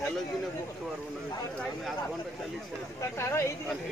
হ্যালোজিনে বলতে পারবো না, আমি 8 ঘন্টা চালিয়েছি।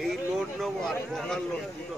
এই লোড নেবো আর ভোকাল লোড দুটো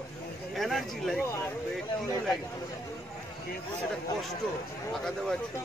এনার্জি লাগে, একটিও লাগে, সেটা কষ্ট আঁকাতে পারছি।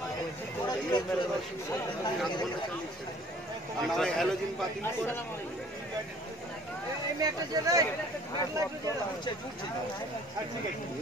8 ঘন্টা চালিয়েছি আর না হ্যালোজিন বাতিল করে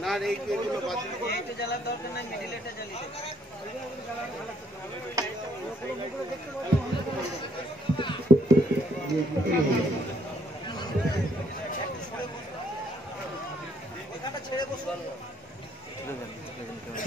না, এইগুলো বাতিল করে জ্বালার দরকার নাই, মিডিল এটা জ্বালিয়ে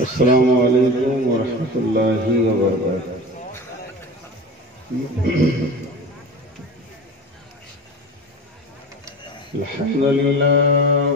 अस्सलामु अलैकुम व रहमतुल्लाहि व बरकातुहू। अल्हम्दुलिल्लाह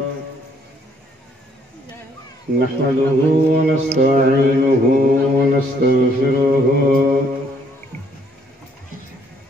नहमदुहु व नस्तईनुहु व नस्तगफिरुहु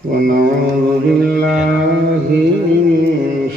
व नऊज़ु बिल्लाहि मिन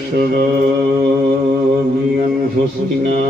शुरूरि अनफुसिना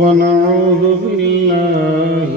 ونعوذ بالله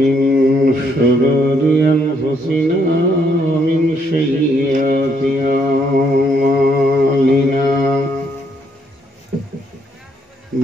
من شرور أنفسنا ومن سيئات أعمالنا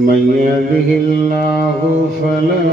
من يهده الله فلا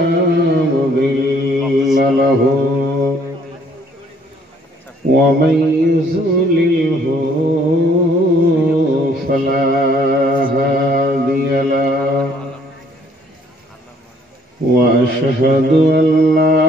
مضل له ومن يضلله فلا هادي له وأشهد أن لا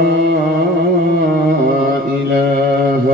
إله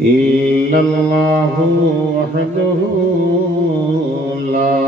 إلا الله وحده لا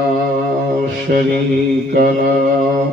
شريك له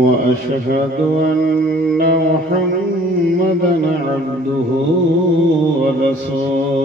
وأشهد أن محمدا عبده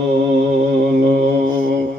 ورسوله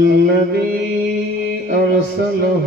الذي أرسله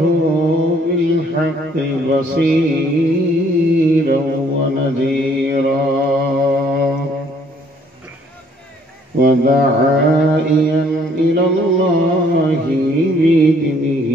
بالحق بصيرا ونذيرا وداعيا إلى الله بإذنه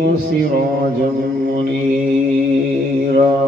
وسراجا منيرا.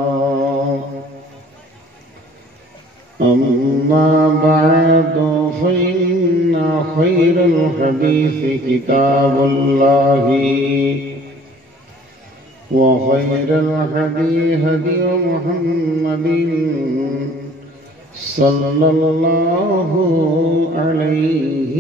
أما بعد فإن خير الحديث كتاب الله وخير الهدي هدي محمد صلى الله عليه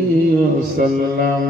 وسلم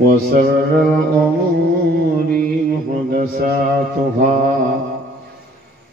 وشر الأمور محدثاتها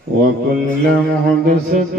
وكل محدثة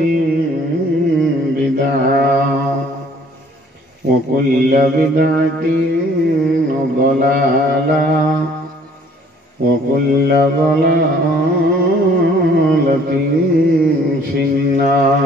بدعة وكل بدعة ضلالة وكل ضلالة في النار.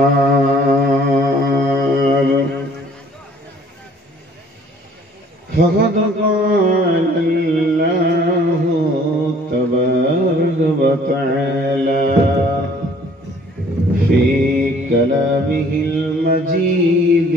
فقد قال الله تبارك وتعالى في كلامه المجيد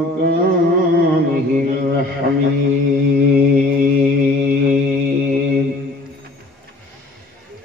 وفرقانه الحميد.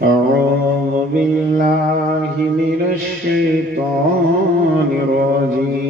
أعوذ بالله من الشيطان الرجيم.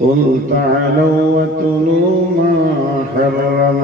قل تعالوا واتلوا ما حرم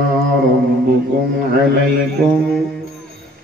ربكم عليكم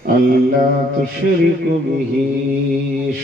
ألا تشركوا به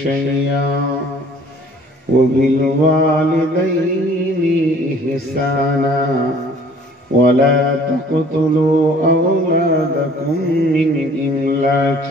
شيئا وبالوالدين إحسانا ولا تقتلوا أولادكم من إملاق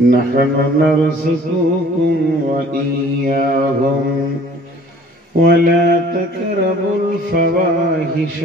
نحن نرزقكم وإياهم ولا تقربوا الفواحش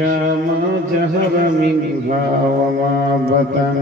ما ظهر منها وما بطن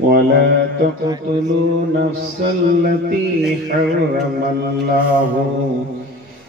ولا تقتلوا نفس التي حرم الله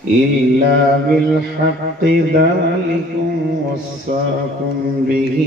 إلا بالحق ذلكم وصاكم به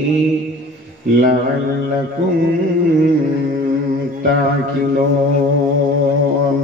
لعلكم تعقلون.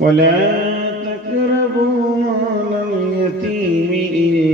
ولا تقربوا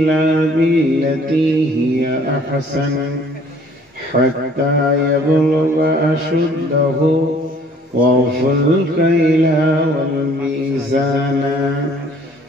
إلا بالتي هي أحسن حتى يبلغ أشده وأوفوا الكيل والميزان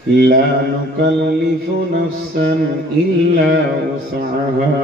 لا نكلف نفسا إلا وسعها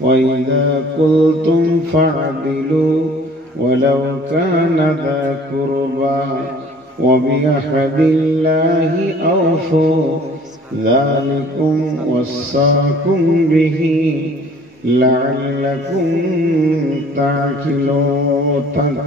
وإذا قلتم فاعدلوا ولو كان ذا قربى وبعهد الله أوفوا ذلكم وصاكم به لعلكم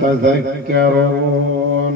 تذكرون.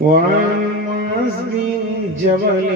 وعن معاذ بن جبل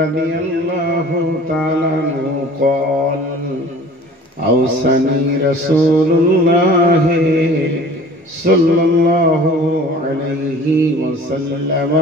رضي الله تعالى عنه قال أوصاني رسول الله صلى الله عليه وسلم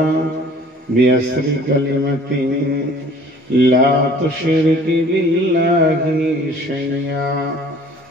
بأسر كلمة لا تشرك بالله شيئا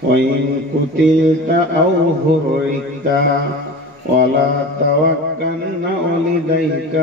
وإن قتلت أو هرئت ولا توكلن والديك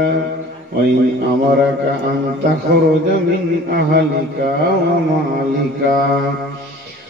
وإن أمرك أن تخرج من أهلك ومالك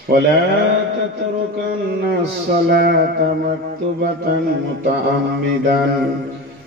ولا تتركن الصلاة مكتوبة متعمدا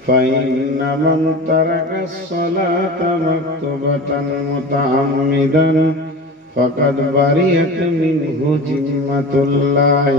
فإن من ترك الصلاة مكتوبة متعمدا فقد برئت منه ذمة الله.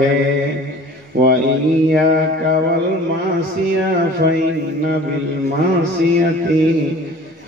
وإياك والمعصية فإن بالمعصية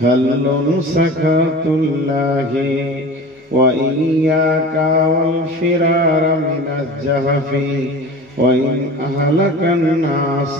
هل سخط الله. وإياك والفرار من الجهف وإن أهلك الناس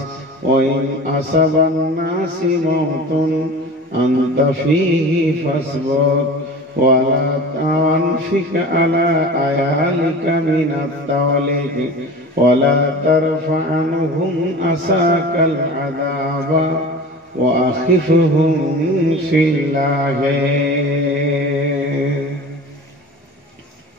وإن أصاب الناس موت أنت فيه فاصبر ولا تنفق على عيالك من التولد ولا ترفع عنهم عصاك العذاب وأخفهم في الله.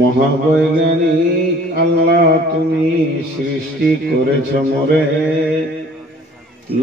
মহাবৈজ্ঞানিক আল্লাহ তুমি সৃষ্টি করেছ মোরে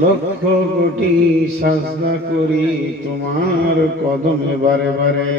লক্ষ কোটি সাজদা করি তোমার কদমে বারে বারে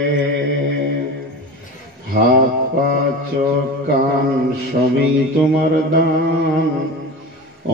হাত পা চোখ কান সবই তোমার দান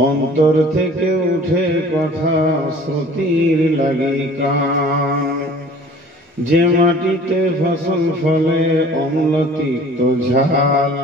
অন্তর থেকে উঠে কথা শ্রুতির লাগে কান যে মাটিতে ফসল ফলে অম্ল তিক্ত ঝাল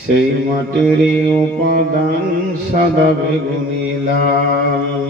সেই মাটির উপাদান সাদা বেগুনি লাল।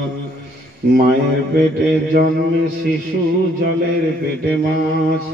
মায়ের পেটে জন্মে শিশু জলের পেটে মাছ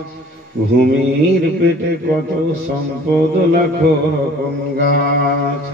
ভূমির পেটে কত সম্পদ লাখো রকম গাছ।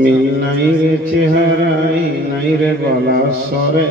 মিল নাই রে চেহারায় নাই রে গলা স্বরে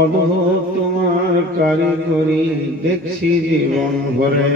অদ্ভুত তোমার কারিগরি দেখছি জীবন ভরে।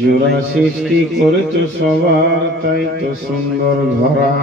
জোড়া সৃষ্টি করেছ সবার তাই তো সুন্দর ধরা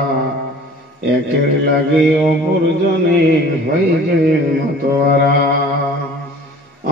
একের লাগে অপরজনে হয় যে মতোয়ারা।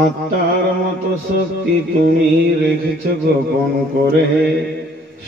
আত্মার মতো শক্তি তুমি রেখেছ গোপন করে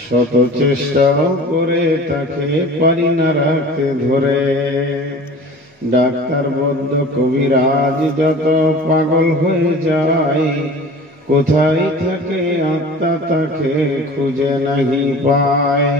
শত চেষ্টাও করে তাকে পারি না রাখতে ধরে। ডাক্তার বৈদ্য কবিরাজ যত পাগল হয়ে যায় কোথায় থাকে আত্মা তাকে খুঁজে নাহি পায়।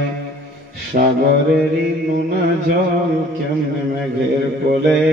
সাগরেরই নোনা জল কেমনে মেঘের কোলে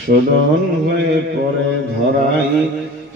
শোধন হয়ে পড়ে ধরাই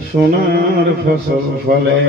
সোনার ফসল ফলে।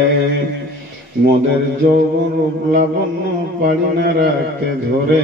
মোদের যৌবন রূপ লাবণ্য পারি না রাখতে ধরে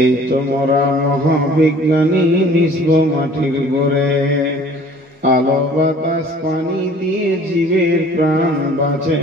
এই তো মরা মহাবিজ্ঞানী মিশব মাটির গড়ে। আলো বাতাস পানি দিয়ে জীবের প্রাণ বাঁচে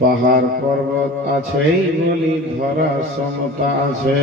পাহাড় পর্বত আছেই বলি ধরা সমতা আছে।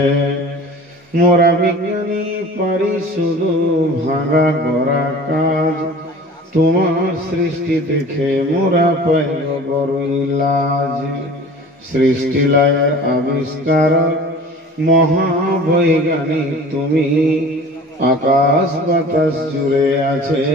মোরা বিজ্ঞানী পারি শুধু ভাঙা গড়া কাজ তোমার সৃষ্টি দেখে মোরা পাইল বড়ই লাজ। সৃষ্টি লয়ের আবিষ্কারক মহাবৈজ্ঞানিক তুমি আকাশ বাতাস জুড়ে আছে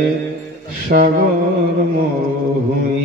সাগর মরুভূমি।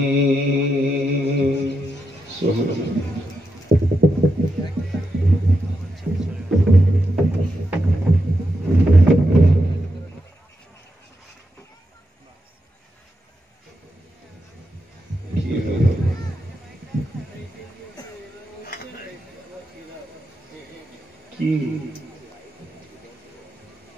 কি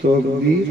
তকবীর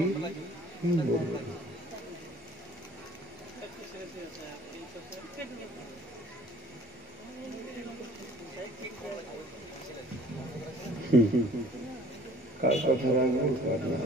কার কথা রাখবো কার না।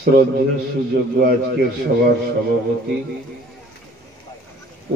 শ্রদ্ধেয় সুযোগ্য আজকের সভার সভাপতি,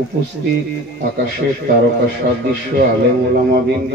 উপস্থিত আকাশের তারকা সদৃশ্য আলেম ওলামা বৃন্দ,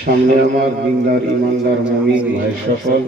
সামনে আমার দিনদার ইমানদার মুমিন ভাই সকল,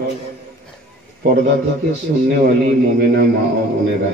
পর্দা থেকে সুন্নেওয়ালি মুমিনা মা ও বোনেরা,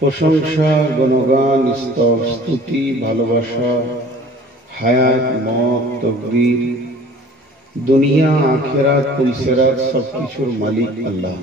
প্রশংসা গুণগান স্তব স্তুতি ভালোবাসা হায়াত মত তকবীর দুনিয়া আখিরাত পুলসেরাত সবকিছুর মালিক আল্লাহ,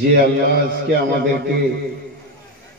যে আল্লাহ আজকে আমাদেরকে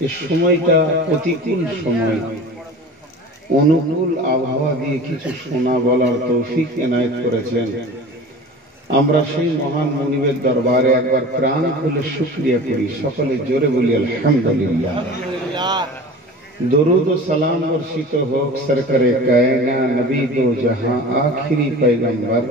এই সময়টা প্রতিকূল সময় অনুকূল আবহাওয়া দিয়ে কিছু শোনা বলার তৌফিক এনায়েত করেছেন। আমরা সেই মহান মুনিবের দরবারে একবার প্রাণ খুলে শুকরিয়া করি, সকলে জোরে বলি আলহামদুলিল্লাহ। দরুদ ও সালাম বর্ষিত হোক সরকারে কায়না নবী দো জাহাं আখিরি पैगंबर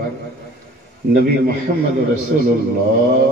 নবী মুহাম্মদ রাসূলুল্লাহ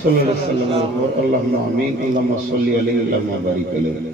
সাল্লাল্লাহু আলাইহি ওয়াসাল্লামের উপর। আল্লাহুম্মা আমিন। আল্লাহুম্মা সাল্লি আলাইহি ওয়া বারিক আলাইহি।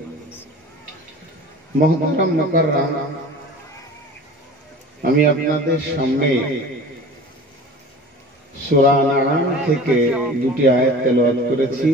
মুহতারাম মুকাররাম, আমি আপনাদের সামনে সূরা আনআম থেকে দুটি আয়াত তেলাওয়াত করেছি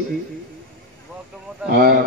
আর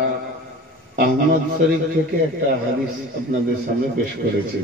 আহমদ শরীফ থেকে একটা হাদিস আপনাদের সামনে পেশ করেছি।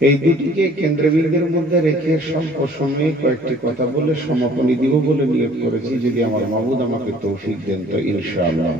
এই দুটিকে কেন্দ্রবিন্দুর মধ্যে রেখে সম্প্রসঙ্গে কয়েকটি কথা বলে সমাপনী দিব বলে নিয়োগ করেছি, যদি আমার মাবুদ আমাকে তৌফিক দেন তো ইনশাআল্লাহ।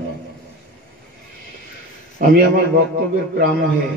আমি আমার বক্তব্যের প্রারম্ভে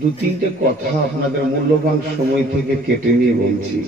দু তিনটে কথা আপনাদের মূল্যবান সময় থেকে কেটে নিয়ে বলছি,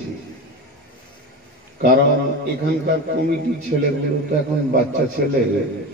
কারণ এখানকার কমিটি ছেলেগুলো তো এখন বাচ্চা ছেলে,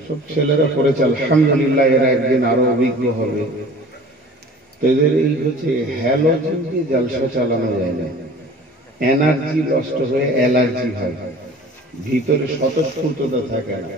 সব ছেলেরা করেছে আলহামদুলিল্লাহ, এরা একদিন আরো অভিজ্ঞ হবে। এদের এই হচ্ছে হ্যালোজেন দিয়ে জলসা চালানো যায় না, এনার্জি নষ্ট হয়ে অ্যালার্জি হয়, ভিতরে স্বতঃস্ফূর্ততা থাকে না।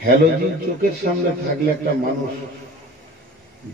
হ্যালোজেন চোখের সামনে থাকলে একটা মানুষ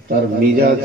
তার মিজাজ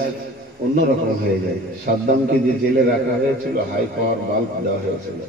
অন্যরকম হয়ে যায়। সাদ্দামকে যে জেলে রাখা হয়েছিল, হাই পাওয়ার বাল্ব দেওয়া হয়েছিল,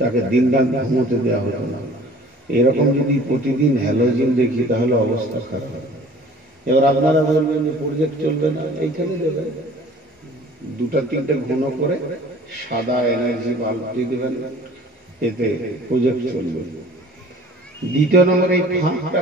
তাকে দিন রাত ঘুমোতে দেওয়া হতো না। এরকম যদি প্রতিদিন হ্যালোজেন দেখি তাহলে অবস্থা খারাপ হয়। এবার আপনারা বলবেন যে প্রজেক্ট চলবে না, এইখানে দেবেন দুটা তিনটে ঘন করে সাদা এনার্জি বাল্ব দিয়ে দেবেন, এতে প্রজেক্ট চলবে। দ্বিতীয় নম্বর, এই ফাঁকটা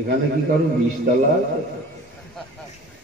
এখানে কি কারো 20 তলা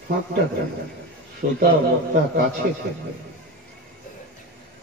ফাঁকটা শ্রোতা বক্তা কাছে থাকে,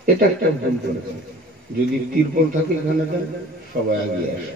এটা একটা ভুল করেছে। যদি তিরপল থাকে এখানে দেন, সবাই এগিয়ে আসে।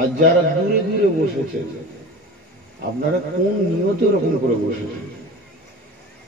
আর যারা দূরে দূরে বসেছে, আপনারা কোন নিয়তে ওরকম করে বসেছেন?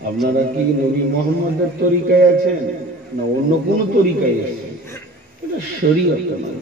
আপনারা কি নবী মুহাম্মদের তরিকায় আছেন না অন্য কোন তরিকায় আছেন? এটা শরীয়ত নয়।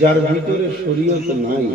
যার ভিতরে শরীয়ত নাই,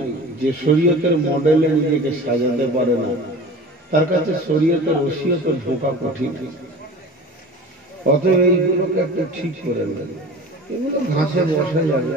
যে শরীয়তের মডেলে নিজেকে সাজাতে পারে না, তার কাছে শরীয়তের ওসিয়ত ঢোকা কঠিন। অতএব এইগুলোকে একটু ঠিক করে নেন। এগুলো ঘাসে বসা যাবে,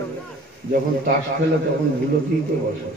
যখন তাস খেলে তখন ধুলোতেই তো বসে।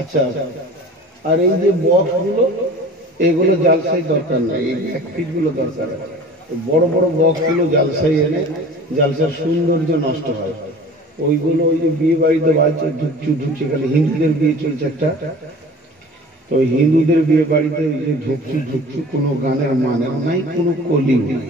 আচ্ছা, আর এই যে বক্স গুলো, এগুলো জালসাই দরকার নাই, এই ব্যাকফিট গুলো দরকার। বড় বড় বক্স গুলো জালসাই এনে জালসার সৌন্দর্য নষ্ট হয়। ওইগুলো ওই যে বিয়ে বাড়িতে বাজছে ঢুকছু ঢুকছে, খালি হিন্দুদের বিয়ে চলছে একটা, তো হিন্দুদের বিয়ে বাড়িতে ওই যে ঢুকছু ঢুকছু কোনো গানের মানে নাই, কোনো কলি নেই,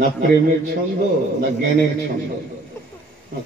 না প্রেমের ছন্দ না জ্ঞানের ছন্দ,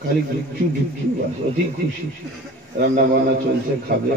খালি ঢুকছু ঢুকছু, অতি খুশি, রান্না বান্না চলছে, খাবে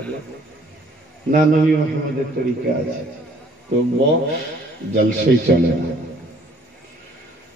না, নবী মুহাম্মদের তরিকা আছে। তো বক্স জলসাই চলে না।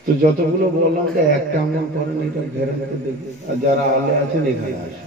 তো যতগুলো বললাম একটা আমল করেন, এটা ঘেরাতে দেখবে। আর যারা আলে আছেন এখানে আসে,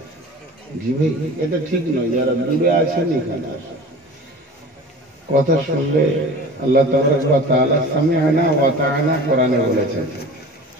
জি ভাই এটা ঠিক নয়, যারা দূরে আছেন এখানে আসে। কথা শুনলে আল্লাহ তাআলা সামি'না ওয়া আতা'না কোরআনে বলেছেন,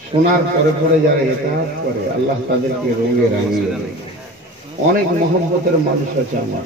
শোনার পরে পরে যারা ইতাআত করে আল্লাহ তাদেরকে রঙে রাঙিয়ে দেয়। অনেক মহব্বতের মানুষ আছে আমার,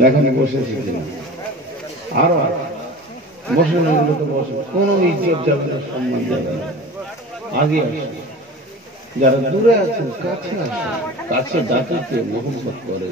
দেখেন বসেছি কিনা, আরো বসেন, ওগুলো তো বসে, কোনো ইজ্জত যাবে না, সম্মান যাবে না, আগে আসে। যারা দূরে আছেন কাছে আসে, কাছে ডাকিতে মোহাম্মত করে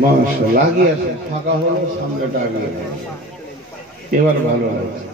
মাশাআল্লাহ লাগিয়ে আসে, ফাঁকা হলো সামনেটা আগিয়ে আসে, এবার ভালো লাগছে।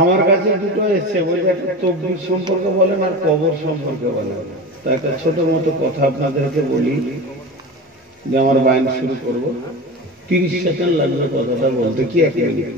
আমার কাছে দুটো এসছে, বলছে একটা তকবীর সম্পর্কে বলেন আর কবর সম্পর্কে বলেন। তা একটা ছোট মতো কথা আপনাদেরকে বলি, যে আমার বায়ান শুরু করব, 30 সেকেন্ড লাগবে কথাটা বলতে, কি এক মিনিট।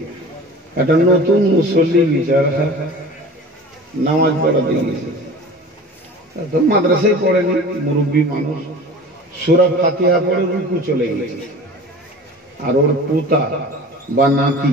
একটা নতুন মুসল্লি বিচার নামাজ পড়াতে গিয়েছে, তো মাদ্রাসায় পড়েনি, মুরব্বী মানুষ, সূরা ফাতিহা পড়ে রুকু চলে গেছে, আর ওর পুতা বা নাতি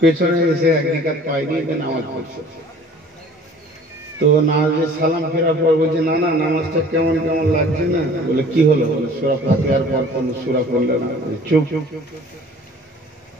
পেছনে এসে এক রিকাত পায়নি, নামাজ পড়ছে। তো নামাজে সালাম ফেরা পর বলছে, না না নামাজটা কেমন কেমন লাগছে না। বলে কি হলো? বলে সূরা ফাতিহার পর কোন সূরা পড়লে না। চুপ।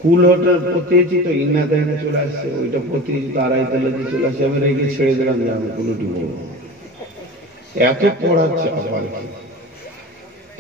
কুল হোটেল প্রতিটি তো ইন্না দাইনা চলে আসছে, ওইটা প্রতিটি তো আড়াই তলা দিয়ে চলে আসছে, আমি রেখে ছেড়ে দিলাম যে আমি কুলুটি বলবো, এত পড়াচ্ছে আবার।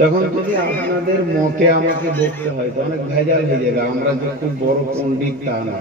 তখন যদি আপনাদের মতে আমাকে দেখতে হয় তো অনেক ভেজাল হয়ে যাবে। আমরা যে খুব বড় পণ্ডিত তা না,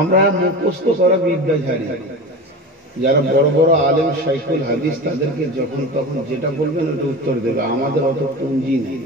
আমরা মুখস্থ করা বিদ্যাধারী, যারা বড় বড় আলেম শাইখুল হাদিস, তাদেরকে যখন তখন যেটা বলবেন ওটা উত্তর দেবে। আমাদের অত পুঁজি নেই।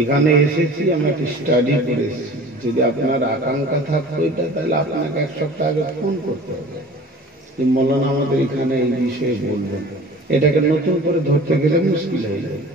এখানে এসেছি আমি একটা স্টাডি করে এসেছি। যদি আপনার আকাঙ্ক্ষা থাকতো এটা, তাহলে আপনাকে 1 সপ্তাহ আগে ফোন করতে হবে যে মৌলানা আমাদের এখানে এই বিষয়ে বলবেন। এটাকে নতুন করে ধরতে গেলে মুশকিল হয়ে যাবে।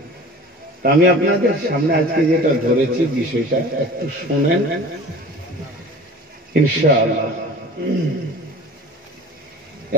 আমি আপনাদের সামনে আজকে যেটা ধরেছি বিষয়টা একটু শোনেন ইনশাআল্লাহ।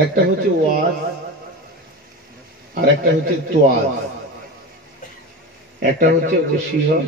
একটা হচ্ছে ওয়াজ, আর একটা হচ্ছে তোয়াজ, একটা হচ্ছে ওসিহত,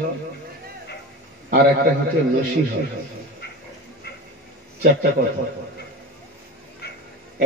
আর একটা হচ্ছে নসিহত। 4টা কথা,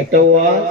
একটা ওয়াজ,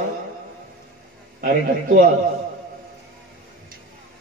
আর একটা তোয়াজ,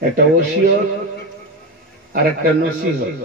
একটা ওসিয়ত, আর একটা নসিহত।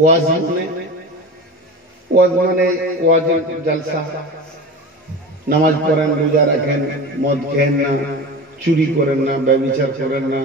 ওয়াজ মানে ওয়াজের জলসা, নামাজ পড়েন, রোজা রাখেন, মদ খেন না, চুরি করেন না, ব্যভিচার করেন না,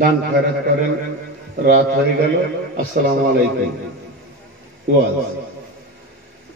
দান খয়রাত করেন, রাত হয়ে গেল আসসালামু আলাইকুম, ওয়াজ।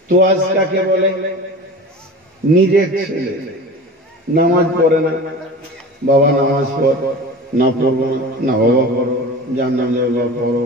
তোয়াজ কাকে বলে? নিজের ছেলে নামাজ পড়ে না, বাবা নামাজ পড়, না পড়বো না, বাবা পড়ো, জাহান্নাম যাবে বাবা পড়ো,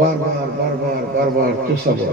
বারবার বারবার বারবার তোষাবো।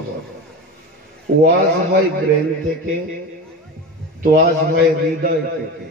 ওয়াজ হয় ব্রেন থেকে, তোয়াজ হয় হৃদয় থেকে,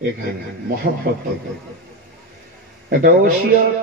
এখানে মহব্বত থেকে। একটা ওসিয়ত,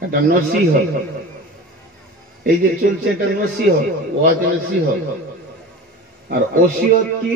একটা নসিহত। এই যে চলছে এটা নসিহত, ওয়াজ নসিহত। আর ওসিয়ত কি?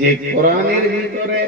যে কোরআনের ভিতরে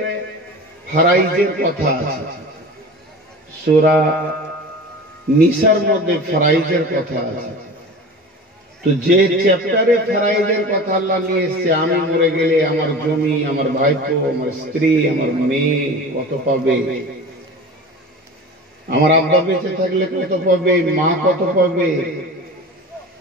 ফরাইজের কথা আছে, সূরা নিসার মধ্যে ফরাইজের কথা আছে। তো যে চ্যাপ্টারে ফরাইজের কথা আল্লাহ নিয়ে এসেছে, আমি মরে গেলে আমার জমি, আমার ভাইপো, আমার স্ত্রী, আমার মেয়ে কত পাবে, আমার আব্বা বেঁচে থাকলে কত পাবে, মা কত পাবে,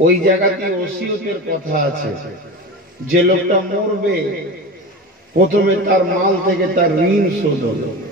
ওই জায়গাতে ওসিয়তের কথা আছে। যে লোকটা মরবে প্রথমে তার মাল থেকে তার ঋণ শোধ হবে,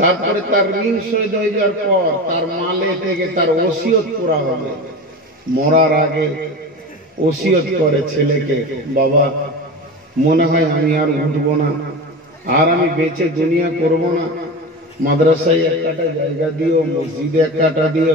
তারপরে তার ঋণ শোধ হয়ে যাওয়ার পর তার মালে থেকে তার ওসিয়ত পুরা হবে। মরার আগে ওসিয়ত করে ছেলেকে, বাবা মনে হয় আমি আর উঠবো না, আর আমি বেঁচে দুনিয়া করব না, মাদ্রাসায় 1 কাঠা জায়গা দিও, মসজিদে 1 কাঠা দিও,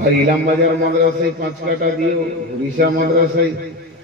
আর ইলামবাজার মাদ্রাসায় 5 কাঠা দিও, উড়িষ্যা মাদ্রাসায়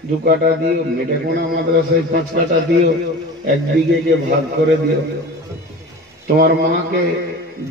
2 কাঠা দিও, মেটেকোনা মাদ্রাসায় 5 কাঠা দিও, 1 বিঘেকে ভাগ করে দিও। তোমার মাকে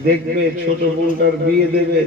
দেখবে, ছোট বোনটার বিয়ে দেবে,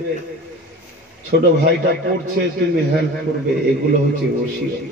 ছোট ভাইটা পড়ছে, তুমি হেল্প করবে। এগুলো হচ্ছে ওসিয়ত।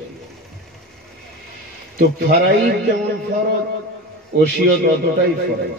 তো ফরাইজ যেমন ফরজ, ওসিয়ত অতটাই ফরজ।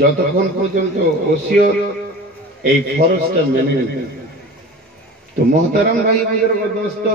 যতক্ষণ পর্যন্ত ওসিয়ত এই ফরজটা মেনে নিতে। তো মুহতারাম ভাই বুজুর্গ দোস্ত,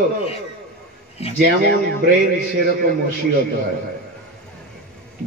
যেমন ব্রেন সেরকম ওসিয়ত হয়।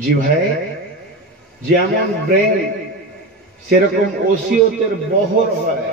জি ভাই, যেমন ব্রেন সেরকম ওসিয়তের বহর হয়।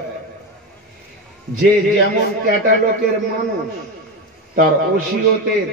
যে যেমন ক্যাটালগের মানুষ তার ওসিয়তের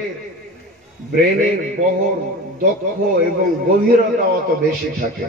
ব্রেনের বহর দক্ষ এবং গভীরতা অত বেশি থাকে।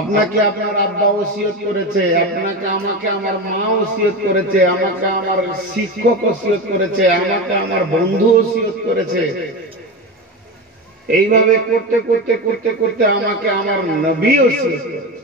আপনাকে আপনার আব্বা ওসিয়ত করেছে, আপনাকে আমাকে আমার মা ওসিয়ত করেছে, আমাকে আমার শিক্ষক ওসিয়ত করেছে, আমাকে আমার বন্ধু ওসিয়ত করেছে। এইভাবে করতে করতে করতে করতে আমাকে আমার নবী ওসিয়ত করেছে।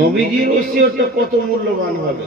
নবীজির ওসিয়তটা কত মূল্যবান হবে।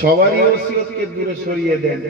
সবারই ওসিয়তকে দূরে সরিয়ে দেন।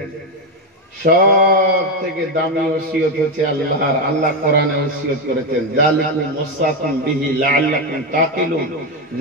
সব থেকে দামি ওসিয়ত হচ্ছে আল্লাহর। আল্লাহ কোরআনে ওসিয়ত করেছেন, যালিকুম ওয়াসাকুম বিহি লাআল্লাকুম তাকিলুন,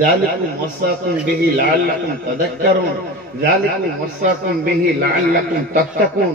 যালিকুম ওয়াসাকুম বিহি লাআল্লাকুম তাযাক্কারুন, যালিকুম ওয়াসাকুম বিহি লাআল্লাকুম তাত্তাকুন।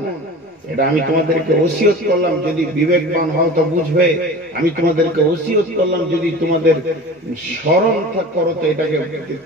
এটা আমি তোমাদেরকে ওসিয়ত করলাম, যদি বিবেকবান হও তো বুঝবে। আমি তোমাদেরকে ওসিয়ত করলাম, যদি তোমাদের স্মরণ করো তো এটাকে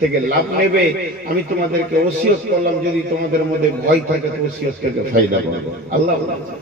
থেকে লাভ নেবে। আমি তোমাদেরকে ওসিয়ত করলাম, যদি তোমাদের মধ্যে ভয় থাকে তো ওসিয়ত থেকে ফায়দা পাবে। আল্লাহ বলেছেন,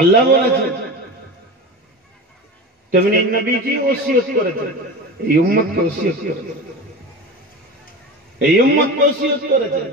আল্লাহ বলেছেন। তেমনি নবীজি ওসিয়ত করেছেন, এই উম্মতকে ওসিয়ত করেছেন, এই উম্মতকে ওসিয়ত করেছেন।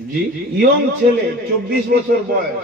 জি, ইয়ং ছেলে 24 বছর বয়স,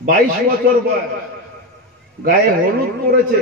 22 বছর বয়স, গায়ে হলুদ পড়েছে,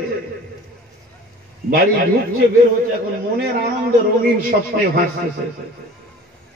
বাড়ি ঢুকছে বের হচ্ছে, এখন মনের আনন্দে রঙিন স্বপ্নে ভাসতেছে।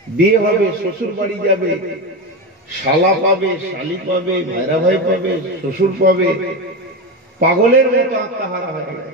বিয়ে হবে, শ্বশুর বাড়ি যাবে, শালা পাবে, শালি পাবে, ভাইরা ভাই পাবে, শ্বশুর পাবে। পাগলের মতো আত্মাহারা হয়ে গেছে।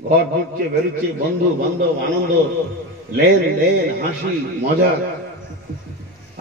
ঘর ঢুকছে বেরোচ্ছে, বন্ধু বান্ধব, আনন্দ, লেন লেন, হাসি মজা।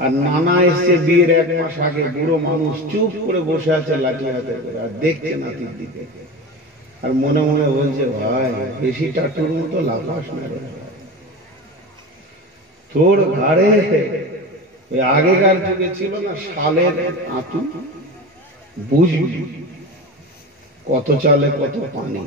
আর নানা এসছে বিয়ের 1 মাস আগে, বুড়ো মানুষ চুপ করে বসে আছে লাঠি হাতে করে, আর দেখছে নাতির দিকে, আর মনে মনে বলছে, ভাই বেশি টাটুর মতো লাফাস না রে, তোর ঘাড়ে ওই আগেকার যুগে ছিল না শালের আঁতু, বুঝবি কত চালে কত পানি।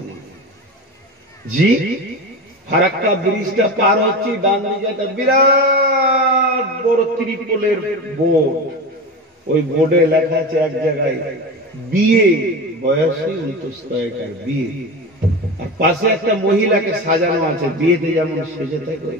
জি, ফারাক্কা ব্রিজটা পার হচ্ছে, ডান দিকে একটা বিরাট বড় ত্রিপলের বোর্ড। ওই বোর্ডে লেখা আছে এক জায়গায় বিয়ে, বয়সে 29 বিয়ে। আর পাশে একটা মহিলাকে সাজানো আছে, বিয়েতে যেমন সেজে থাকে।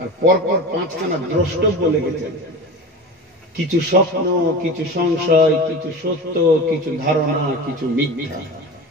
আর পরপর 5খানা দ্রষ্টব্য লেগেছে, কিছু স্বপ্ন, কিছু সংশয়, কিছু সত্য, কিছু ধারণা, কিছু মিথ্যা।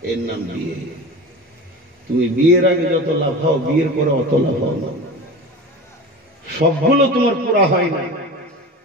এর নাম বিয়ে। তুমি বিয়ের আগে যত লাফাও, বিয়ের পরে অত লাফাও না। সবগুলো তোমার পুরা হয় না।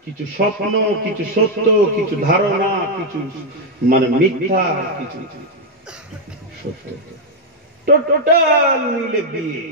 কিছু স্বপ্ন, কিছু সত্য, কিছু ধারণা, কিছু মানে মিথ্যা, কিছু সত্য, টোটাল মিলে বিয়ে।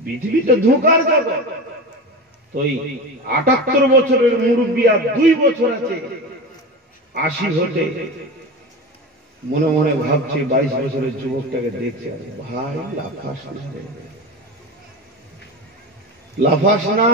পৃথিবীতে ধোঁকার জগৎ। তো 78 বছরের মুরব্বী আর 2 বছর আছে 80 হতে, মনে মনে ভাবছে 22 বছরের যুবকটাকে দেখছে, ভাই লাফাস না, লাফাস না,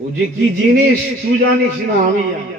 ও যে কি জিনিস তুই জানিস না, আমি জানি।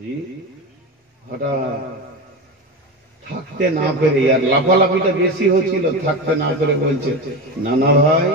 জি, হঠাৎ থাকতে না পেরে, আর লাফালাফিটা বেশি হচ্ছিল, থাকতে না পেরে বলছে, নানা ভাই।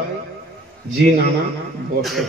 জি নানা, বসো।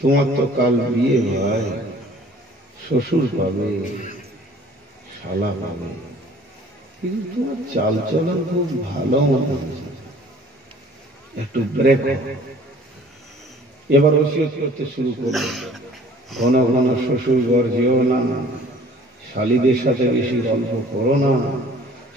তোমার তো কাল বিয়ে, ভাই শ্বশুর পাবে, শালা পাবে, কিন্তু তোমার চাল চলন খুব ভালো, একটু ব্রেক। এবার ওসিয়ত করতে শুরু করলো, ঘন ঘন শ্বশুর ঘর যেও না, শালীদের সাথে বেশি গল্প করো না,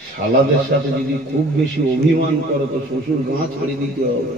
শালাদের সাথে যদি খুব বেশি অভিমান করো তো শ্বশুর গাঁ ছেড়ে দিতে হবে।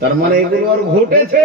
তার মানে এগুলো আর ঘটেছে।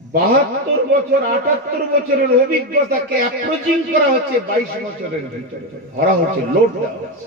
72 বছর 78 বছরের অভিজ্ঞতাকে অ্যাপ্রোচিং করা হচ্ছে 22 বছরের ভিতরে, ধরা হচ্ছে, লোড দেওয়া হচ্ছে,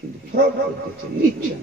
কিন্তু ফ্রড করতেছে, নিচ্ছে।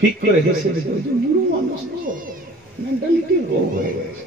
ঠিক করে হেসে দিতে, বুড়ো মানুষ তো মেন্টালিটি রোগ হয়ে গেছে।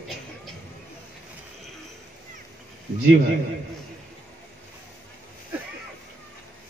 জি ভাই,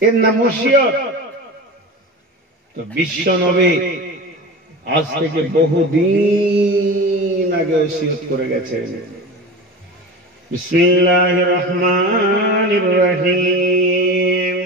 এর নাম ওসিয়ত। তো বিশ্ব নবী আজ থেকে বহুদিন আগে ওসিয়ত করে গেছেন। বিসমিল্লাহির রহমানির রহিম।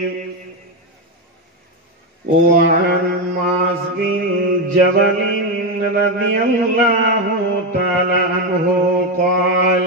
وعن معاذ بن جبل رضي الله تعالى عنه قال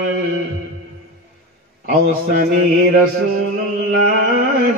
আওসানি রাসূলুল্লাহ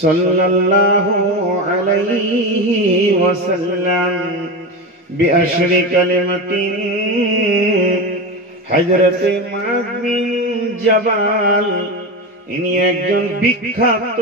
সাল্লাল্লাহু আলাইহি ওয়াসাল্লাম বিআশরি কালিমাতিন। হযরত মুআয বিন জাবাল ইনি একজন বিখ্যাত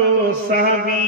সাহাবী।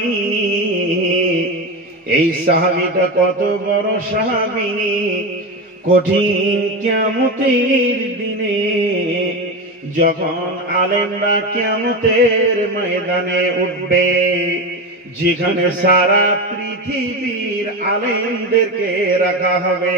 এই সাহাবীটা কত বড় সাহাবী, কঠিন কিয়ামতের দিনে যখন আলেমরা কিয়ামতের ময়দানে উঠবে, যেখানে সারা পৃথিবীর আলেমদেরকে রাখা হবে,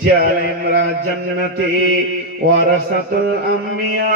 যে আলেমরা জান্নাতে ওয়ারাসাতুল আম্বিয়া,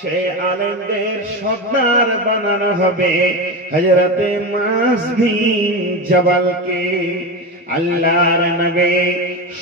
সেই আলেমদের সর্দার বানানো হবে হযরত মুআয বিন জাবালকে। আল্লাহর নবী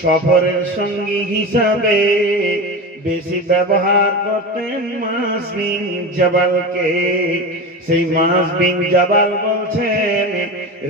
সফরের সঙ্গী হিসাবে বেশি ব্যবহার করতেন মুআয বিন জাবালকে। সেই মুআয বিন জাবাল বলছেন,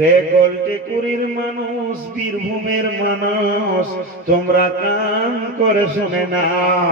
রে গোলটেকুরির মানুষ, বীরভূমের মানুষ, তোমরা কান করে শুনে নাও,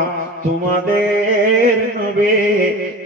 তোমাদের নবী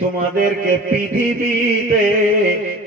তোমাদেরকে পৃথিবীতে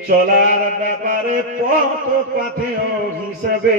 চলার ব্যাপারে পথ পাথেয় হিসাবে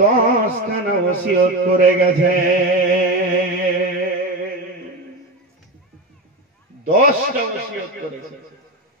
10খানা ওসিয়ত করে গেছে। 10টা ওসিয়ত করেছে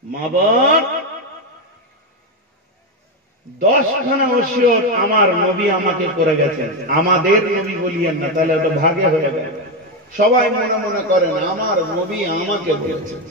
মা বাপ। 10খানা ওসিয়ত আমার নবী আমাকে করে গেছেন। আমাদের নবী বলিয়েন না, তাহলে ওটা ভাগে হয়ে যাবে। সবাই মনে মনে করেন আমার নবী আমাকে বলেছেন,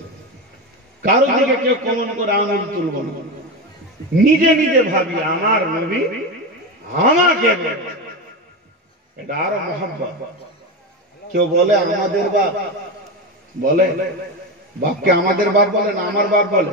কারো দিকে কেউ কমন করে আঙুল তুলব না, নিজে নিজে ভাবি আমার নবী আমাকে বলেছেন। এটা আরো মহব্বত। কেউ বলে আমাদের বাপ, বলে বাপকে আমাদের বাপ বলে না আমার বাপ বলে।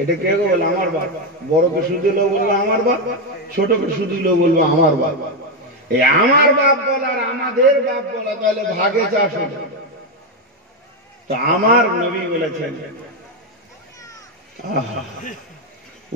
এটা কে বলে আমার বাপ? বড়কে শুধু লোক বলবো আমার বাপ, ছোটকে শুধু লোক বলবো আমার বাপ। এই আমার বাপ বলার আমাদের বাপ বলা তাহলে ভাগে চাষ হবে। তো আমার নবী বলেছেন,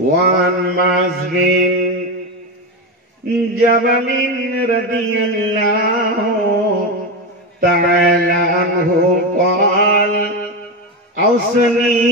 ওয়ান মুআয বিন জাবাল রাদিয়াল্লাহু তাআলা আনহু قال أوصني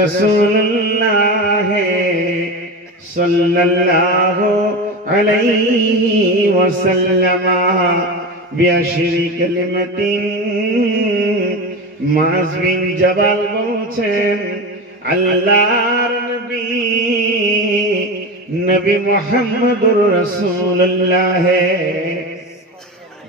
رسول الله صلى الله عليه وسلم بعشر كلمات। মুআয বিন জাবাল বলছেন, আল্লাহর নবী নবী মুহাম্মদুর রাসূলুল্লাহ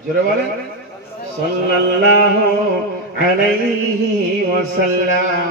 জোরে বলেন সাল্লাল্লাহু আলাইহি ওয়াসাল্লাম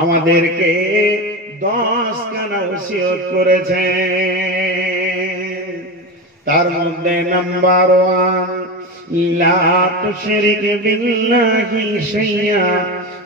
আমাদেরকে 10খানা ওসিয়ত করেছেন। তার মধ্যে নাম্বার 1, লা তুশরিক বিল্লাহি শাইয়া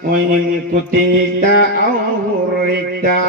ওয়া ইন কুতিলতা আও হুরিকতা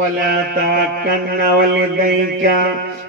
ولا تَعْكَنَّ وَلِدَيْكَ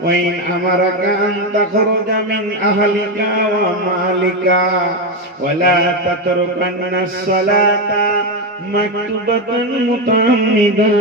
وَإِنْ أَمَرَكَ أَنْ تَخْرُجَ مِنْ أَهْلِكَ وَمَالِكَ وَلَا تَتْرُكَنَّ الصَّلَاةَ مَكْتُوبَةً مُتَعَمِّدًا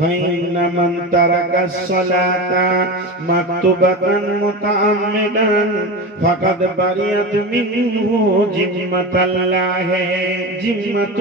فَإِنَّ مَنْ تَرَكَ الصَّلَاةَ مَكْتُوبَةً مُتَعَمِّدًا فَقَدْ بَرِئَتْ مِنْهُ ذِمَّةُ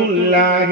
اللَّهِ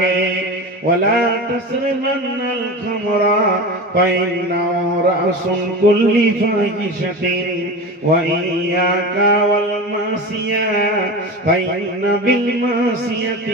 ولا تسرمن الخمر فإنه رأس كل فاحشة وإياك والمعصية فإن بالمعصية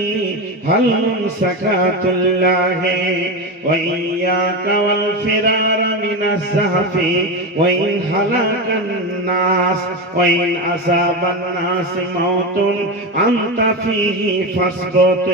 هل سكات الله وإياك والفرار من الزحف وإن هلك الناس وإن أصاب الناس موت أنت فيه فاسقط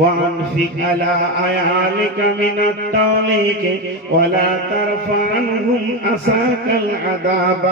وأنفق على عيالك من التوليك ولا ترفع عنهم عصاك العذاب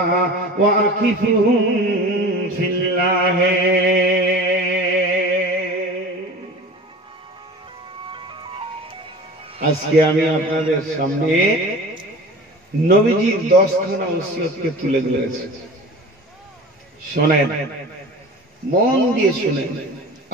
وأكفهم في الله। আজকে আমি আপনাদের সামনে নবীজির 10খানা ওসিয়তকে তুলে ধরেছি। শোনেন, মন দিয়ে শুনেন,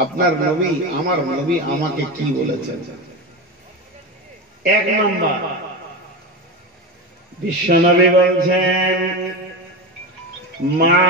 আপনার নবী আমার নবী আমাকে কি বলেছেন। 1 নম্বর, বিশ্ব নবী বলছেন, মা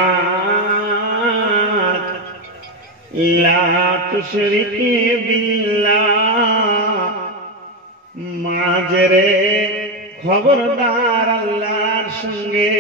লা তুশরিকি বিল্লাহ, মাঝরে খবরদার আল্লাহর সঙ্গে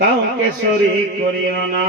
কাউকে শরীক করিও না।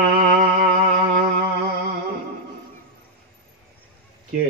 কে?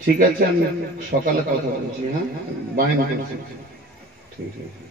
ঠিক আছে, আমি সকালে কথা বলছি। হ্যাঁ, বাহিনী করছি। ঠিক আছে।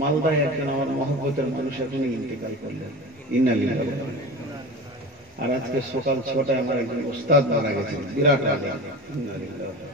মালদায় একজন আমার মহব্বতের মানুষ এখন ইন্তেকাল করলেন, ইন্না লিল্লাহি। আর আজকে সকাল 6টায় আমার একজন ওস্তাদ মারা গেছেন, বিরাট আলেম। ইন্না লিল্লাহি।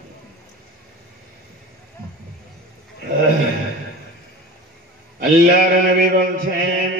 আল্লাহর নবী বলছেন,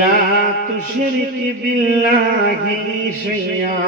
লা তুশরিকি বিল্লাহি শাইআ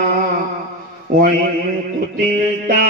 ওয়া ইন কুতিলতা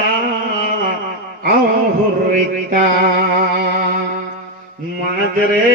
আও হুররিতা। মাঝরে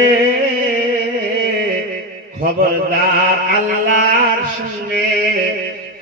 খবরদার আল্লাহর সঙ্গে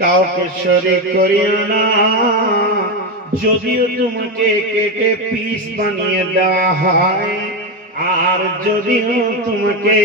কাউকে শরীক করিও না, যদিও তোমাকে কেটে পিস বানিয়ে দেওয়া হয়, আর যদিও তোমাকে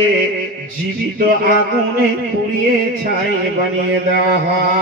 জীবিত আগুনে পুড়িয়ে ছাই বানিয়ে দেওয়া হয়।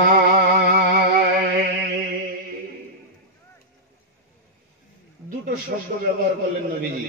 দুটো শব্দ ব্যবহার করলেন নবীজি,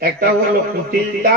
একটা হলো কুতিলতা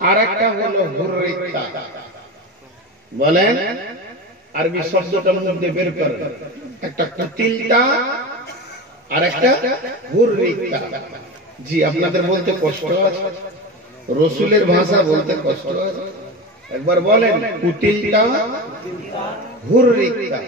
আর একটা হলো হুররিতা। বলেন আরবি শব্দটা মধ্যে বের করেন, একটা কুতিলতা আর একটা হুররিতা। জি, আপনাদের বলতে কষ্ট আছে, রসুলের ভাষা বলতে কষ্ট আছে। একবার বলেন কুতিলতা হুররিতা।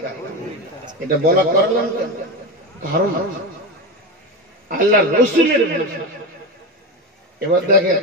এটা বলা করলাম কারণ আল্লাহ রসুলের ভাষা। এবার দেখেন,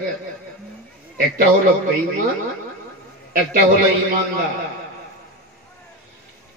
একটা হলো বেঈমান, একটা হলো ঈমানদার।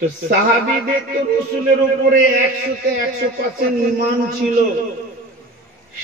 তো সাহাবীদের তো রাসূলের উপরে 100তে 100% ঈমান ছিল।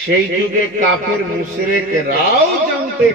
সেই যুগে কাফের মুশরিকরাও জানতে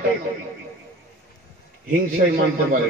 হিংসায় মানতে পারে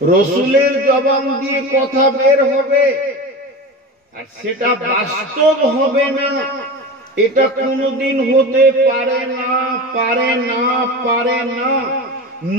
রাসূলের জবান দিয়ে কথা বের হবে আর সেটা বাস্তব হবে না, এটা কোনোদিন হতে পারে না, পারে না, পারে না।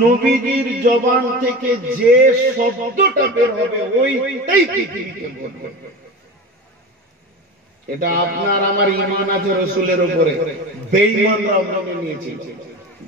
নবীজির জবান থেকে যে শব্দটা বের হবে ওইটাই পৃথিবীতে ঘটবে। এটা আপনার আমার ঈমান আছে রাসূলের উপরে, বেঈমানরাও মেনে নিয়েছে।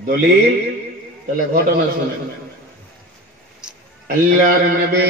দলিল, তাহলে ঘটনা শুনেন। আল্লাহর নবী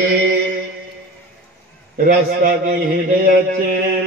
রাস্তা দিয়ে হেঁটে যাচ্ছেন,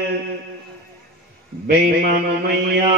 বেঈমান উমাইয়া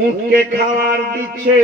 উটকে খাবার দিচ্ছে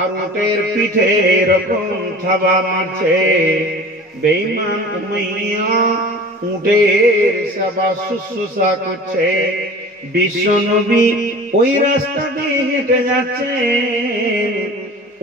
আর উটের পিঠে এরকম থাবা মারছে। বেঈমান উমাইয়া উটের সেবা শুশ্রূষা করছে। বিশ্ব নবী ওই রাস্তা দিয়ে হেঁটে যাচ্ছেন,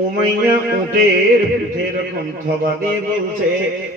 উমাইয়া উটের পিঠে এরকম থাবা দিয়ে বলছে,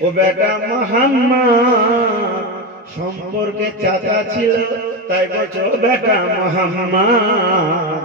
ও বেটা মুহাম্মদ, সম্পর্কে চাচা ছিল তাই বলছো বেটা মুহাম্মদ।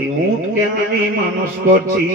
এই উটকে আমি মানুষ করছি,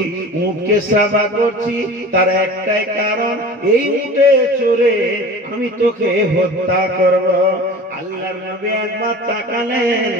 উটকে সেবা করছি, তার একটাই কারণ, এই উটে চড়ে আমি তোকে হত্যা করব। আল্লাহর নবী একবার তাকালেন,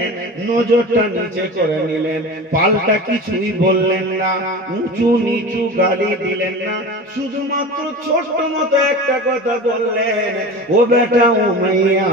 নজরটা নিচে করে নিলেন, পাল্টা কিছুই বললেন না, উঁচু নিচু গালি দিলেন না, শুধুমাত্র ছোট্ট মতো একটা কথা বললেন, ও বেটা উমাইয়া,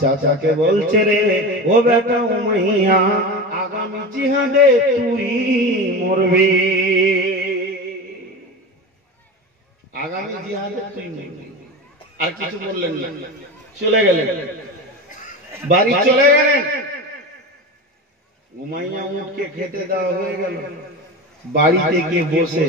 চাচাকে বলছে রে, ও বেটা উমাইয়া, আগামী জিহাদে তুই মরবি, আগামী জিহাদে তুই মরবি। আর কিছু বললেন না, চলে গেলেন, বাড়ি চলে গেলেন। উমাইয়া উটকে খেতে দেওয়া হয়ে গেল। বাড়িতে গিয়ে বসে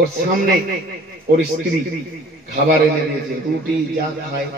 ওর সামনে ওর স্ত্রী খাবার এনে দিয়েছে, রুটি যা খায়,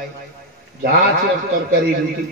যা আছে তরকারি, রুটি,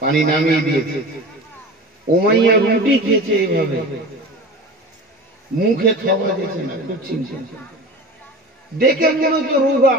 পানি নামিয়ে দিয়েছে। উমাইয়া রুটি খেয়েছে এইভাবে, মুখে থাবা দিয়েছে না, খুব চিন্তা। দেখে মনে হচ্ছে রোগা,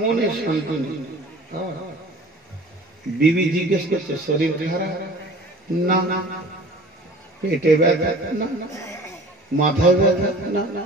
মনে শান্তি নেই। বিবি জিজ্ঞেস করছে শরীর খারাপ? না। পেটে ব্যথা? না। মাথায় ব্যথা? না।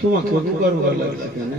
তোমাকে রোগা রোগা লাগছে কেন?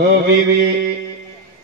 ও বিবি,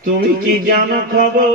তুমি কি জানো খবর?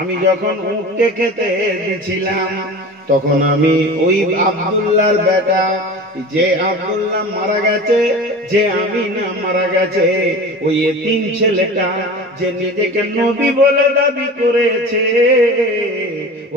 আমি যখন উঠতে খেতে দিছিলাম তখন আমি ওই আব্দুল্লাহর বেটা, যে আব্দুল্লাহ মারা গেছে, যে আমিনা মারা গেছে, ওই এতিম ছেলেটা যে নিজেকে নবী বলে দাবি করেছে,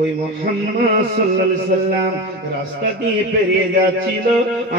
ওই মুহাম্মদ সাল্লাল্লাহু আলাইহি সাল্লাম রাস্তা দিয়ে পেরিয়ে যাচ্ছিল।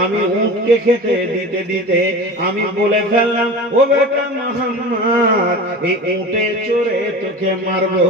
আমি উটকে খেতে দিতে দিতে আমি বলে ফেললাম, ও বেটা মুহাম্মদ, এই উটে চড়ে তোকে মারবো।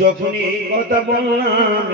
যখন এই কথা বললাম,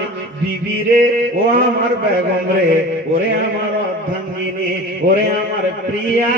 বিবি রে, ও আমার বেগম রে, ওরে আমার অর্ধাঙ্গিনী, ওরে আমার প্রিয়া,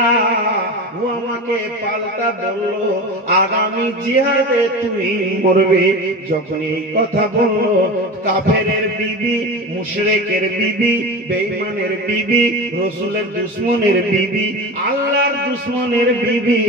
ও আমাকে পাল্টা বললো, আগামী জিহাদে তুই মরবে। যখন এই কথা বললো, কাফেরের বিবি, মুশরিকের বিবি, বেঈমানের বিবি, রাসূলের দুশমনের বিবি, আল্লাহর দুশমনের বিবি,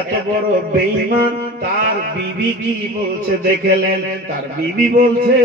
এত বড় বেঈমান, তার বিবি কি বলছে দেখলেন? তার বিবি বলছে,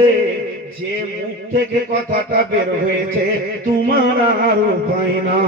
যে মুখ থেকে কথাটা বের হয়েছে তোমার আর উপায় না।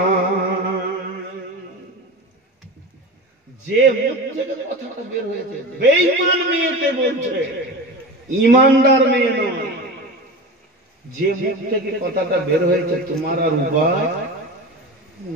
যে মুখ থেকে কথাটা বের হয়েছে বেঈমান মেয়েতে বলছে, ইমানদার মেয়ে নয়। যে মুখ থেকে কথাটা বের হয়েছে তোমার আর উপায়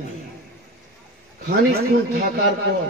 নাই। খানিকক্ষণ থাকার পর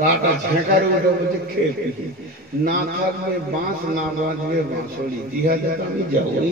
গাটা ঝেঁকারে উঠে বলছে, খেপি না থাকবে বাঁশ, না বাঁচবে বাঁশড়ি, জিহাদে আমি যাবই,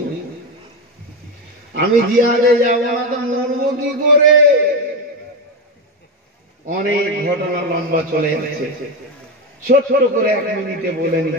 আমি জিহাদে যাব না তো মরবো কি করে? অনেক ঘটনা লম্বা চলে যাচ্ছে, ছোট ছোট করে 1 মিনিটে বলে নি।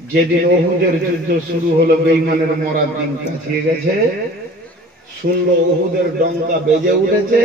যেদিন উহুদের যুদ্ধ শুরু হলো, বেঈমানের মরার দিন কাছে গেছে, শুনলো উহুদের ডঙ্কা বেজে উঠেছে,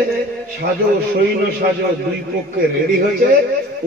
সাজো সৈন্য সাজো, দুই পক্ষে রেডি হয়েছে।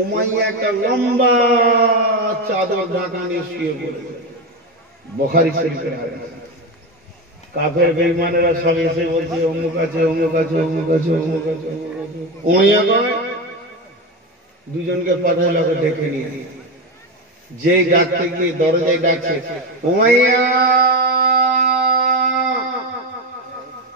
উমাইয়া একটা লম্বা চাদর ঢাকা নিয়ে শুয়ে পড়েছে, বুখারী শরীফের হাদিস। কাফের বেঈমানেরা সব এসে বলছে, অমুক আছে, অমুক আছে, অমুক আছে, অমুক আছে। উমাইয়া কয়, দুজনকে পাঠাইলো, ডেকে নিয়ে, যে ডাকতে গিয়ে দরজায় ডাকছে, উমাইয়া,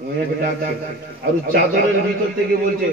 উমাইয়াকে ডাকছে, আর চাদরের ভিতর থেকে বলছে,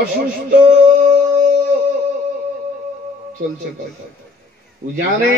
অসুস্থ। চলছে কথা, ও জানে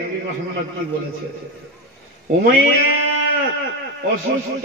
নবী মুহাম্মদ কি বলেছে। উমাইয়া অসুস্থ।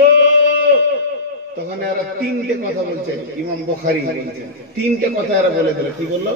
তখন এরা 3টে কথা বলছে, ইমাম বুখারী বলছেন 3টে কথা এরা বলে দিল। কি বললো?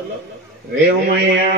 রে উমাইয়া,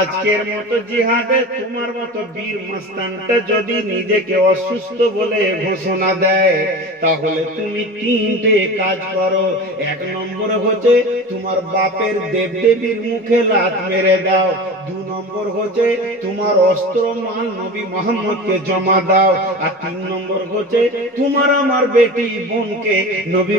আজকের মতো জিহাদে তোমার মতো বীর মাস্তানটা যদি নিজেকে অসুস্থ বলে ঘোষণা দেয়, তাহলে তুমি 3টে কাজ করো। 1 নম্বর হচ্ছে তোমার বাপের দেবদেবীর মুখে লাত মেরে দাও। 2 নম্বর হচ্ছে তোমার অস্ত্র মাল নবী মুহাম্মদকে জমা দাও। আর 3 নম্বর হচ্ছে তোমার আমার বেটি বোনকে নবী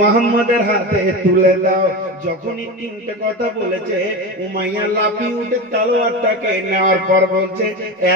মুহাম্মদের হাতে তুলে দাও। যখনই 3টে কথা বলেছে, উমাইয়া লাফিয়ে উঠে তলোয়ারটাকে নেওয়ার পর বলছে,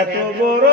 এত বড়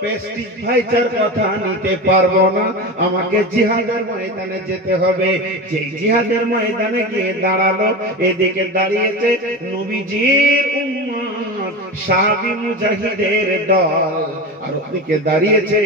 প্রেস্টিজ ভাইচার কথা নিতে পারবো না, আমাকে জিহাদের ময়দানে যেতে হবে। যে জিহাদের ময়দানে গিয়ে দাঁড়ালো, এদিকে দাঁড়িয়েছে নবীজির উম্মত, সাহাবী মুজাহিদের দল, আর ওদিকে দাঁড়িয়েছে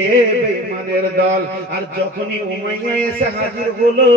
বেঈমানের দল। আর যখনই উমাইয়া এসে হাজির হলো,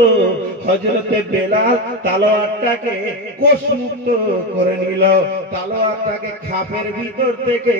হযরতে বেলাল তলোয়ারটাকে কোষমুক্ত করে নিল। তলোয়ারটাকে খাপের ভিতর থেকে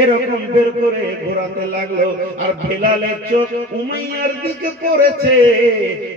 এরকম বের করে ঘোরাতে লাগলো, আর বেলালের চোখ উমাইয়ার দিকে পড়েছে,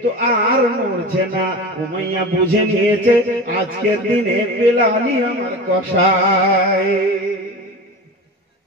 তো আর নড়ছে না। উমাইয়া বুঝে নিয়েছে, আজকের দিনে বেলালই আমার কসাই।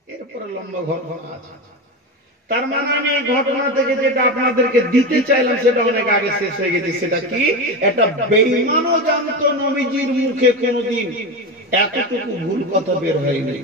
এরপরে লম্বা ঘটনা আছে। তার মানে আমি এই ঘটনা থেকে যেটা আপনাদেরকে দিতে চাইলাম, সেটা অনেক আগে শেষ হয়ে গেছে। সেটা কি? একটা বেঈমানও জানতো নবীজির মুখে কোনদিন এতটুকু ভুল কথা বের হয়নি।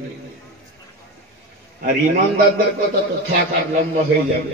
আর ইমানদারদের কথা তো থাক, আর লম্বা হয়ে যাবে,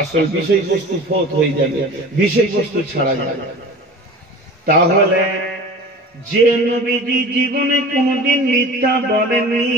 আসল বিষয়বস্তু ফৌত হয়ে যাবে, বিষয়বস্তু ছাড়া যাবে। তাহলে যে নবীজি জীবনে কোনদিন মিথ্যা বলেননি,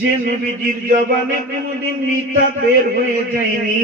যে নবীজির জবানে কোনদিন মিথ্যা বের হয়ে যায়নি,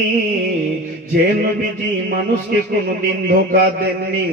যে নবীজি মানুষকে কোনদিন ধোঁকা দেননি,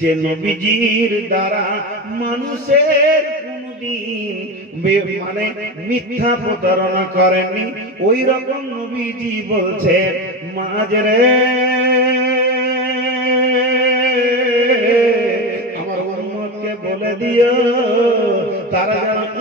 যে নবীজির দ্বারা মানুষের কোনদিন মানে মিথ্যা প্রতারণা করেননি, ওই রকম নবীজি বলছেন, মাঝরে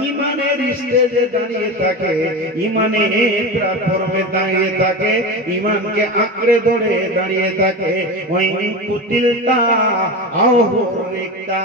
ইমানের স্টেজে দাঁড়িয়ে থাকে, ইমানের প্ল্যাটফর্মে দাঁড়িয়ে থাকে, ইমানকে আঁকড়ে ধরে দাঁড়িয়ে থাকে, ওই কুতিলতা আহরিকতা,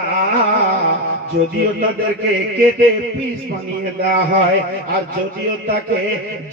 যদিও তাদেরকে কেটে পিস বানিয়ে দেওয়া হয়, আর যদিও তাকে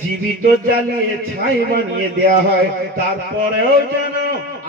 জীবিত জ্বালিয়ে ছাই বানিয়ে দেওয়া হয়, তারপরেও যেন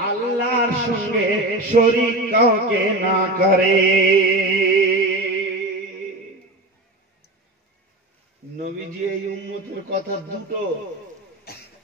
আল্লাহর সঙ্গে শরীক কাউকে না করে। নবীজি এই উম্মতের কথা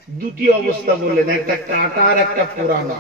দুটি অবস্থা বললেন, একটা কাটা আর একটা পোড়ানো।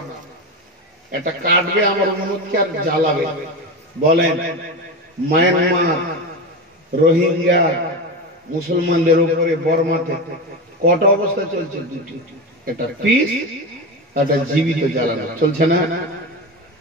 এটা কাটবে আমার উম্মতকে আর জ্বালাবে। বলেন মায়ানমার, রোহিঙ্গা মুসলমানদের উপরে বর্মাতে কটা অবস্থা চলছে? দুটি, একটা পিস, একটা জীবিত জ্বালানো চলছে না?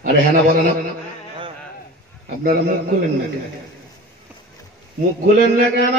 আরে হ্যাঁ না বলে না? আপনারা মুখ খুলেন না কেন? মুখ খুলেন না কেন?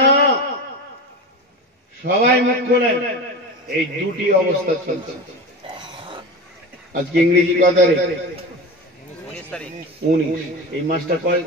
সবাই মুখ খোলেন। এই দুটি অবস্থা চলছে। আজকে ইংরেজি কত তারিখ? 19। এই মাসটা কয়?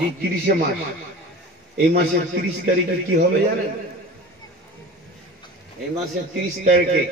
30 মাস। এই মাসের 30 তারিখে কি হবে জানেন? এই মাসের 30 তারিখে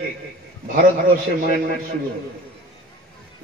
ভারতবর্ষে মায়ানমার শুরু হবে।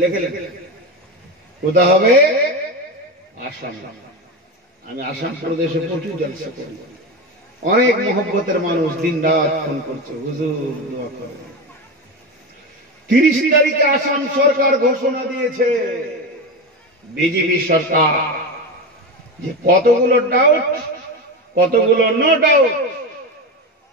লেখে লেখে কোথা হবে? আসাম। আমি আসাম প্রদেশে প্রচুর জলসা করি। অনেক মহব্বতের মানুষ দিন রাত ফোন করছে, হুজুর দোয়া করেন। 30 তারিখে আসাম সরকার ঘোষণা দিয়েছে, বিজেপি সরকার, যে কতগুলো ডাউট, কতগুলো নো ডাউট,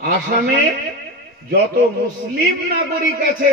আসামে যত মুসলিম নাগরিক আছে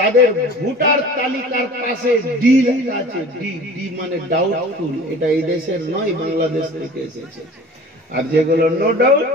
তাদের ভোটার তালিকার পাশে ডি লেখা আছে। ডি মানে ডাউটফুল। এটা এই দেশের নয়, বাংলাদেশ থেকে এসেছে। আর যেগুলো নো ডাউট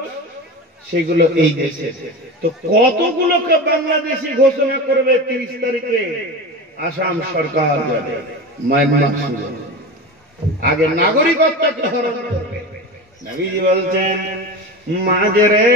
সেগুলো এই দেশের। তো কতগুলোকে বাংলাদেশি ঘোষণা করবে 30 তারিখে আসাম সরকার যাবে মায়ানমার শুরু। আগে নাগরিকত্বকে হরণ করবে। নবীজি বলছেন, মাঝরে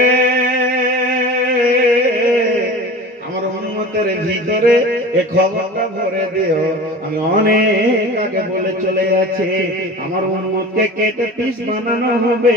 আমার উম্মতের ভিতরে এ খবরটা ভরে দিও। আমি অনেক আগে বলে চলে যাচ্ছি, আমার উম্মতকে কেটে পিস বানানো হবে,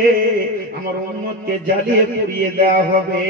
আমার উম্মতকে জ্বালিয়ে পুড়িয়ে দেওয়া হবে।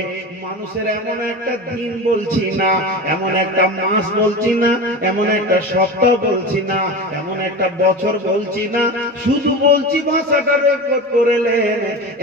মানুষের এমন একটা দিন বলছি না, এমন একটা মাস বলছি না, এমন একটা সপ্তাহ বলছি না, এমন একটা বছর বলছি না, শুধু বলছি ভাষাটা রেকর্ড করেলেন।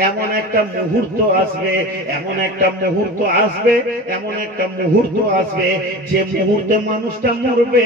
এমন একটা মুহূর্ত আসবে, এমন একটা মুহূর্ত আসবে, এমন একটা মুহূর্ত আসবে, যে মুহূর্তে মানুষটা মরবে,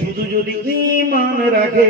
শুধু যদি ঈমান রাখে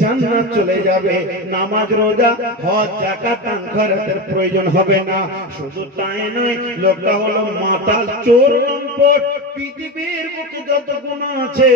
জান্নাত চলে যাবে। নামাজ, রোজা, হজ, যাকাত, দান খয়রাতের প্রয়োজন হবে না। শুধু তাই নয়, লোকটা হলো মাতাল, চোর, লম্পট, পৃথিবীর মুখে যত গুনাহ আছে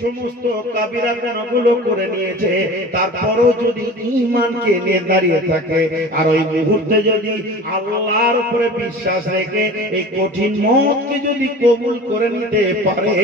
সমস্ত কাবিরা গুনাহগুলো করে নিয়েছে। তারপরও যদি ঈমানকে নিয়ে দাঁড়িয়ে থাকে, আর ওই মুহূর্তে যদি আল্লাহর উপরে বিশ্বাস রেখে এই কঠিন মওতকে যদি কবুল করে নিতে পারে,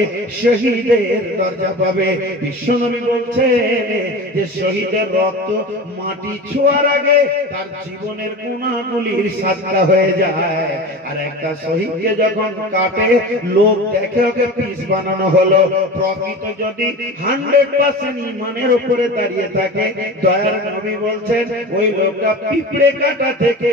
শহীদের দরজা পাবে। বিশ্বনবী বলছেন যে শহীদের রক্ত মাটি ছোঁয়ার আগে তার জীবনের গুনাহগুলির সাজদা হয়ে যায়। আর একটা শহীদকে যখন কাটে, লোক দেখে ওকে পিস বানানো হলো। প্রকৃত যদি 100% ঈমানের উপরে দাঁড়িয়ে থাকে, দয়ার নবী বলছেন ওই লোকটা পিঁপড়ে কাটা থেকে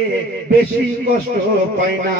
বেশি কষ্ট পায় না।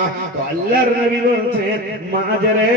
আল্লাহর নবী বলছেন, মাঝরে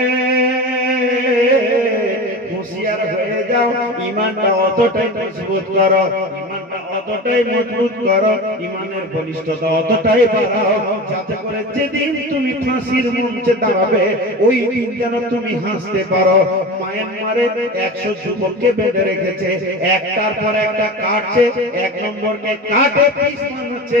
হুঁশিয়ার হয়ে যাও, ঈমানটা অতটাই মজবুত করো, ঈমানটা অতটাই মজবুত করো, ঈমানের বলিষ্ঠতা অতটাই বাড়াও, যাতে করে যেদিন তুমি ফাঁসির মঞ্চে দাঁড়াবে ওই দিন যেন তুমি হাসতে পারো। মায়ানমারে 100 যুবককে বেঁধে রেখেছে, একটার পর একটা কাটছে। 1 নম্বরকে কাটে পিস বানাচ্ছে,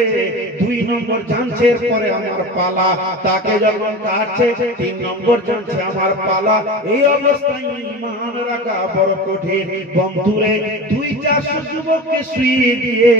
2 নম্বর জানছে এরপরে আমার পালা, তাকে যখন কাটছে 3 নম্বর জানছে আমার পালা। এই অবস্থায় ঈমান রাখা বড় কঠিন। বন্ধুরে 200-400 যুবককে শুইয়ে দিয়ে,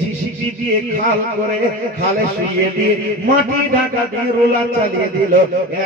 জিসিপি দিয়ে খাল করে খালে শুইয়ে দিয়ে মাটি ঢাকা দিয়ে রোলার চালিয়ে দিল।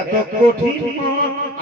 এত কঠিন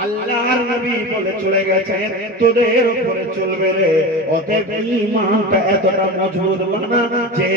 আল্লাহর নবী বলে চলে গেছেন তোদের উপরে চলবে রে। অতএব ঈমানটা এতটা মজবুত বানা যে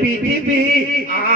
পৃথিবী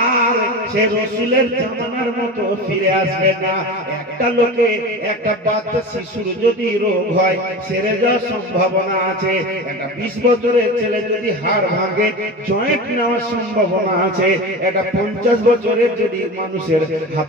আর সে রাসূলের জামানার মতো ফিরে আসবে না। একটা লোকে একটা বাচ্চা শিশুর যদি রোগ হয় সেরে যাওয়ার সম্ভাবনা আছে। একটা 20 বছরের ছেলে যদি হাড় ভাঙে জয়েন্ট নেওয়ার সম্ভাবনা আছে। একটা 50 বছরের যদি মানুষের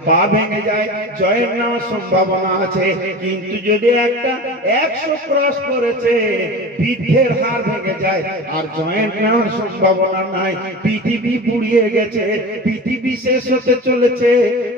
পা ভেঙে যায় জয়েন্ট নেওয়ার সম্ভাবনা আছে। কিন্তু যদি একটা 100 ক্রস করেছে বৃদ্ধের হাড় ভেঙে যায় আর জয়েন্ট নেওয়ার সম্ভাবনা নাই। পৃথিবী পুড়িয়ে গেছে, পৃথিবী শেষ হতে চলেছে,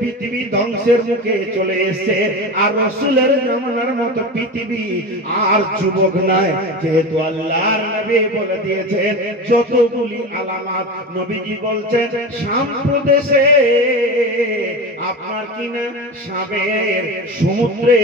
পৃথিবী ধ্বংসের মুখে চলে এসেছে। আর রাসূলের জামানার মতো পৃথিবী আর যুবক নাই। যেহেতু আল্লাহর নবী বলে দিয়েছেন যতগুলি আলামত, নবীজি বলছেন শাম প্রদেশে আপনার কিনা সাবের সমুদ্রে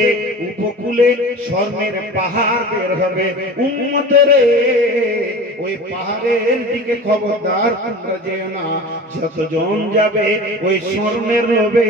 উপকূলে স্বর্ণের পাহাড় বের হবে। উম্মতের ওই পাহাড়ের দিকে খবরদার তোমরা যেও না। যতজন যাবে ওই স্বর্ণের লোভে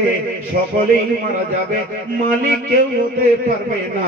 সকলেই মারা যাবে, মালিক কেউ হতে পারবে না।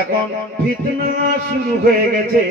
এখন ফিতনা শুরু হয়ে গেছে,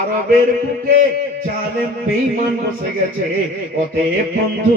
আরবের বুকে জালেম বেঈমান বসে গেছে। অতএব বন্ধু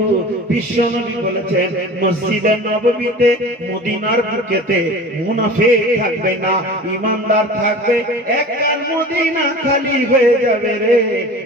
বিশ্বনবী বলেছেন মসজিদে নববীতে মদিনার বুকেতে মুনাফিক থাকবে না, ঈমানদার থাকবে। একবার মদিনা খালি হয়ে যাবে রে।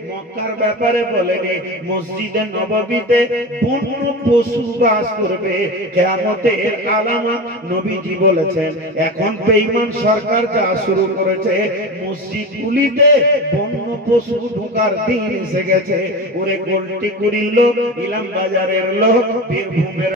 মক্কার ব্যাপারে বলেনি মসজিদে নববীতে বন্য পশু বাস করবে, কিয়ামতের আলামত নবীজি বলেছেন। এখন বেঈমান সরকার যা শুরু করেছে মসজিদগুলিতে বন্য পশু ঢোকার দিন এসে গেছে। ওরে গোলটি করিল ইলাম বাজারের লোক, বীরভূমের